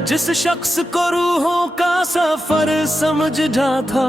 मैं जिस शख्स को रूहों का सफर समझा था,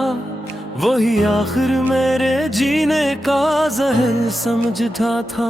वही आखिर मेरे जीने का जहर समझा था।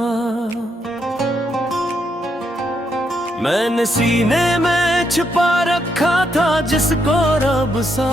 मैंने सीने में छुपा रखा था जिसको रब सा,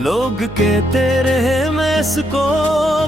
लोग कहते रहे मैं इसको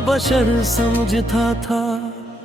बशर समझता था।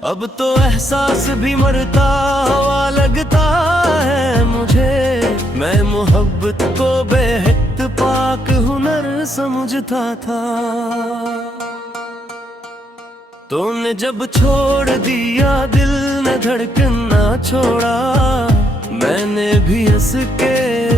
अब तो एहसास भी मरता हुआ लगता है मुझे, मैं मोहब्बत को बेहद पाक हुनर समझता था। तूने जब छोड़ दिया दिल ने धड़कना छोड़ा, मैंने भी इसके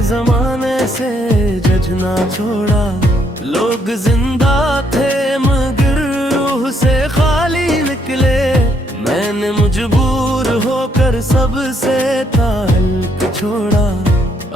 जमाने से जजना छोड़ा। लोग जिंदा थे मगर रूह से खाली निकले, मैंने मजबूर होकर सबसे ताल्लुक छोड़ा।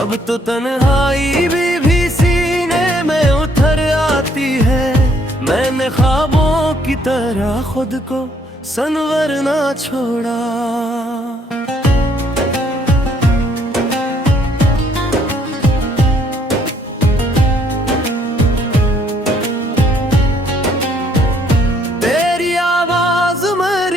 अब तो तन्हाई भी सीने में उतर आती है, मैंने ख्वाबों की तरह खुद को संवरना छोड़ा।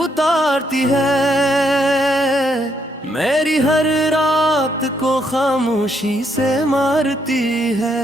उतारती है मेरी हर रात को खामोशी से मारती है।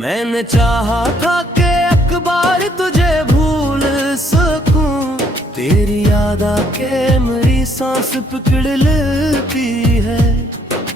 मैंने चाहा था कि अकबार तुझे भूल सकूं, तेरी याद आके मेरी सांस पकड़ लेती है।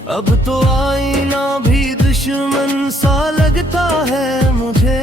अब तो आईना भी दुश्मन सा लगता है मुझे,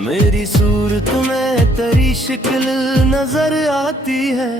मेरी सूरत में तेरी शक्ल नजर आती है।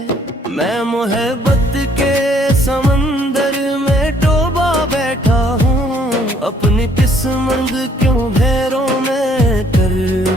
मैं मोहब्बत के समंदर में डूबा बैठा हूँ, अपनी किस्मत क्यों भैरों में कर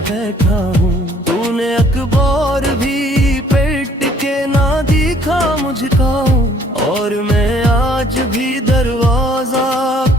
बैठा हूँ। तूने अखबार भी पलट के ना दिखा मुझको, और मैं आज भी दरवाजा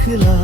खुला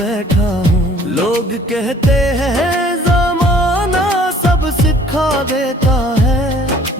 बैठा हूँ। लोग कहते हैं जमाना सब सिखा देता है,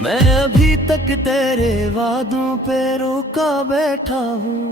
मैं अभी तक तेरे वादों पे रुका बैठा हूँ।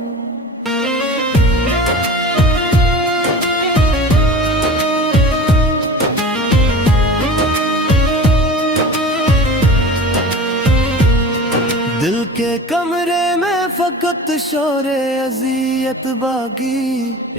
दिल के कमरे में फकत शोरे अजियत बाकी,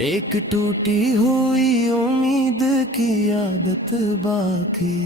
एक टूटी हुई उम्मीद की आदत बाकी।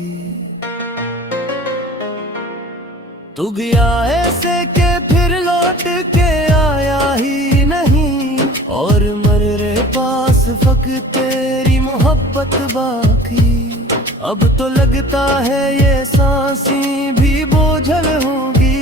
तू गया ऐसे के फिर लौट के आया ही नहीं, और मेरे पास फकत तेरी मोहब्बत बाकी। अब तो लगता है ये सांसें भी बोझल होंगी,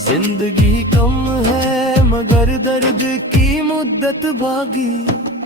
जिंदगी कम है मगर दर्द की मुद्दत भागी।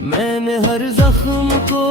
मैंने हर जख्म को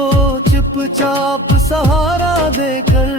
चुपचाप सहारा देकर,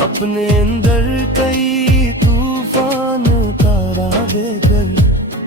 अपने अंदर कई तूफान तारा देकर,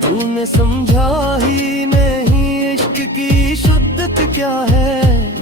तूने समझा ही नहीं इश्क की शुद्धत क्या है।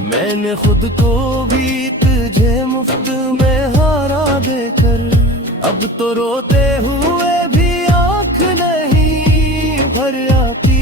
मैंने खुद को भी तुझे मुफ्त में हारा देकर, अब तो रोते हुए भी आँख नहीं भर आती।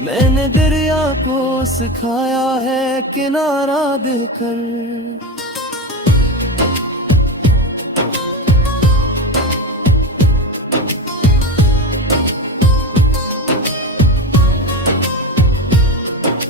मैंने दरिया को सिखाया है किनारा देकर।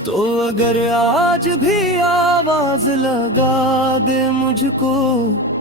तो अगर आज भी आवाज लगा दे मुझको,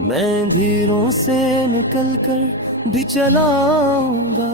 मैं धीरों से निकल कर भी चलाऊंगा।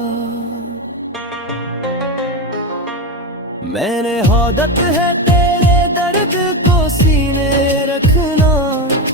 मैंने आदत है तेरे दर्द को सीने रखना,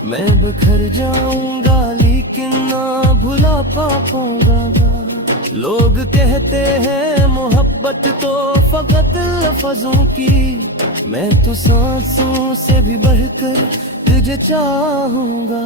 मैं बिखर जाऊंगा लेकिन ना भुला पाऊंगा। लोग कहते हैं मोहब्बत तो फकत लफ्जों की, मैं तो सांसों से भी बढ़कर तुझे चाहूंगा।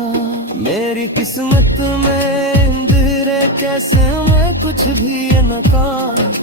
मेरी किस्मत में अंधेरे कैसे मैं कुछ भी न था,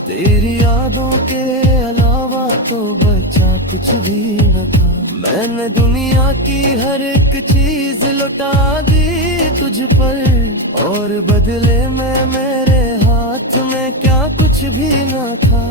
तेरी यादों के अलावा तो बचा कुछ भी न था। मैंने दुनिया की हर एक चीज लुटा दी तुझ पर, और बदले में मेरे हाथ में क्या कुछ भी न था।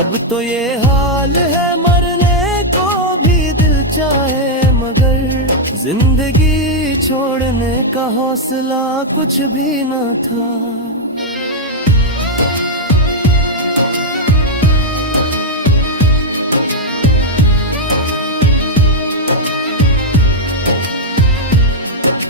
अब तो ये हाल है मरने को भी दिल चाहे, मगर जिंदगी छोड़ने का हौसला कुछ भी न था।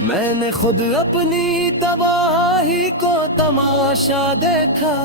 मैंने खुद अपनी तबाही को तमाशा देखा,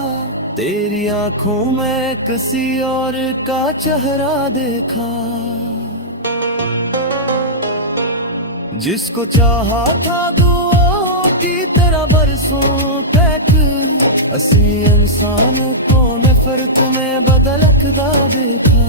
तेरी आंखों में किसी और का चेहरा देखा। जिसको चाहा था दुआओं की तरह बरसों तक, असली इंसान को नफरत में बदलता देखा।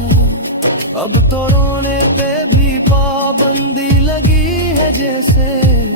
अब तो रोने पे भी पाबंदी लगी है जैसे,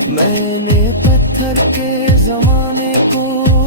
मैंने पत्थर के जमाने को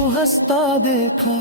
हंसता देखा।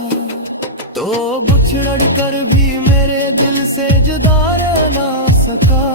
तो बुछड़ कर भी मेरे दिल से जुदा रह ना सका,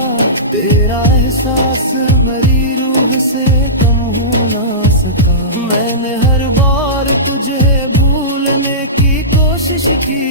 तेरा एहसास मेरी रूह से कम हो ना सका। मैंने हर बार तुझे भूलने की कोशिश की,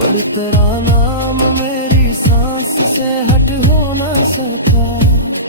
पर तेरा नाम मेरी सांस से हट हो ना सका।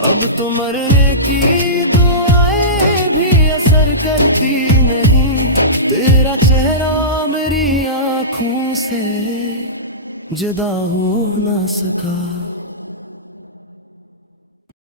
अब तो मरने की दुआएं भी असर करती नहीं, तेरा चेहरा मेरी आँखों से जुदा हो ना सका।